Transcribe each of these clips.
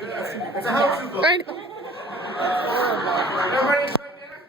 It's a how-to book. I know. Everybody enjoy dinner?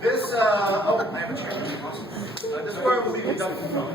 This, I have a chair. Awesome. This is where I will be conducting from.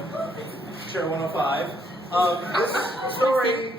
Chair 105. This story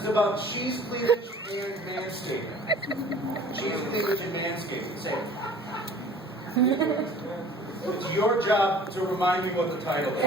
is about cheese cleavage and manscaping. Cheese cleavage and manscaping. Say it. It's your job to remind me what the title is.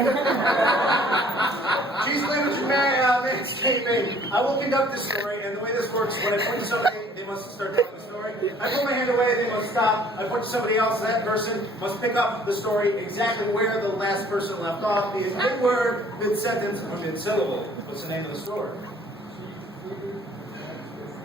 Cheese cleavage and manscaping. I will conduct this story, and the way this works, when I point to somebody, they must start telling the story. I pull my hand away, they must stop. I point to somebody else, that person must pick up the story exactly where the last person left off, be it mid-word, mid-sentence, or mid-syllable. What's the name of the story?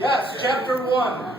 Yes, chapter 1.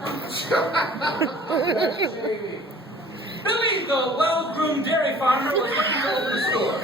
Billy, the well-groomed dairy farmer, was looking to open a store.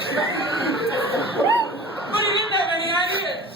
But he didn't have any ideas.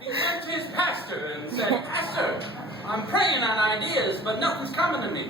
He went to his pastor and said, "Pastor, I'm praying on ideas, but nothing's coming to me."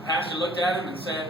The pastor looked at him and said,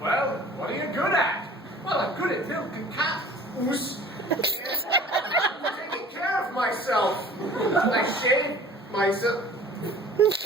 Well, what are you good at? Well, I'm good at milking cows. Taking care of myself. I shave myself. Really?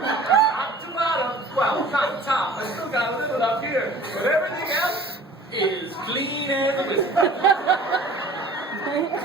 Top to bottom. Well, not top. I still got a little up here. But everything else "Is clean as a whistle."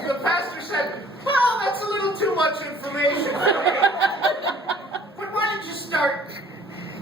the pastor said, well, that's a little too much information for me. But why don't you start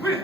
with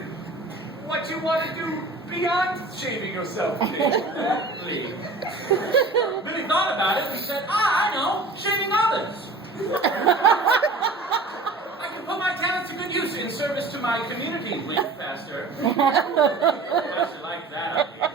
what you want to do beyond shaving yourself, Lee? Billy thought about it and said, I know, shaving others. I can put my talents to good use in service to my community, please, Pastor. The pastor liked that idea.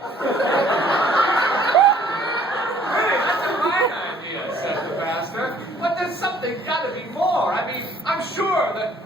Hey, that's a fine idea, said the pastor. But there's something got to be more. I mean, I'm sure that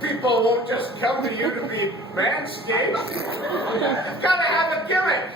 people won't just come to you to be manscaped. You've got to have a gimmick.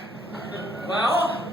Well,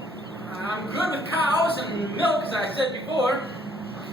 I'm good with cows and milk, as I said before.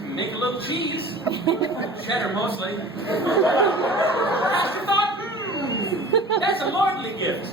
Make a little cheese. Cheddar mostly. Pastor thought, that's a lordly gift.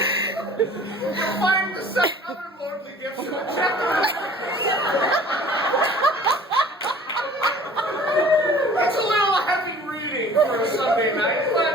You'll find the seven other lordly gifts in the chapter. It's a little heavy reading for a Sunday night, but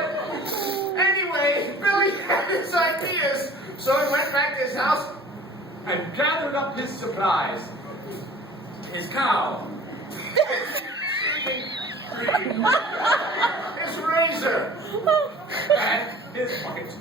anyway, Billy had his ideas, so he went back to his house and gathered up his supplies. His cow. His razor, and his bucket.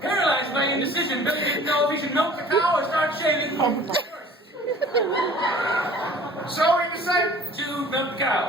Paralyzed by indecision, Billy didn't know if he should milk the cow or start shaving first. So he decided, To milk the cow.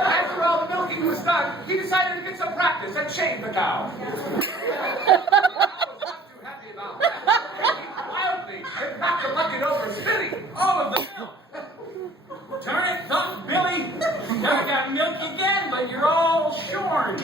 after all the milking was done, he decided to get some practice and shave the cow. I was not too happy about that. He wildly knocked the bucket over, spitting All of the milk. Turn it, thump, Billy. Now I got milk again, but you're all shorn.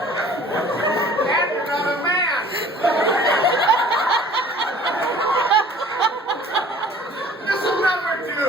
and you're not a man. This'll never do.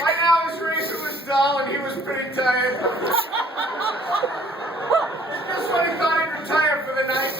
By now his razor was dull and he was pretty tired. Just when he thought he'd retire for the night,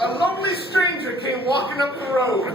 a lonely stranger came walking up the road.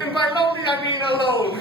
And by lonely, I mean alone.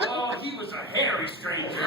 Oh, he was a hairy stranger.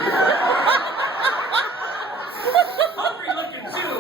Hungry looking too.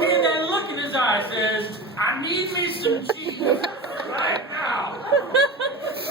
He had that look in his eye says, I need me some cheese. Right now.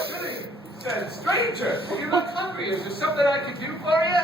Billy said, stranger, you look hungry. Is there something I can do for you?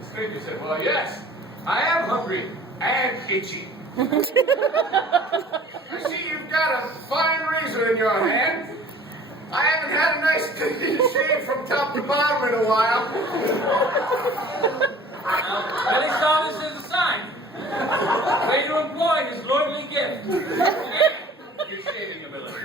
The stranger said, well, yes, I am hungry and itchy. I see you've got a fine razor in your hand. I haven't had a nice clean shave from top to bottom in a while. Well, Billy saw this as a sign. Way to employ his lordly gift. Your shaving ability.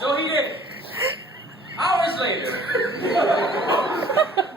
So he did. Hours later.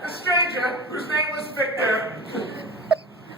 The stranger, whose name was Victor,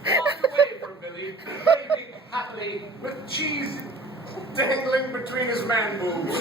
walked away from Billy, waving happily with cheese dangling between his man boobs.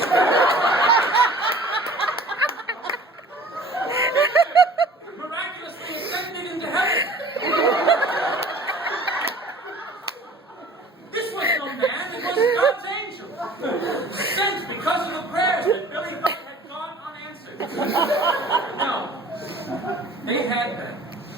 had been.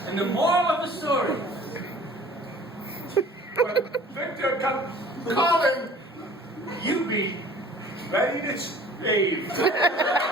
And the moral of the story. When Victor comes calling, you be ready to shave.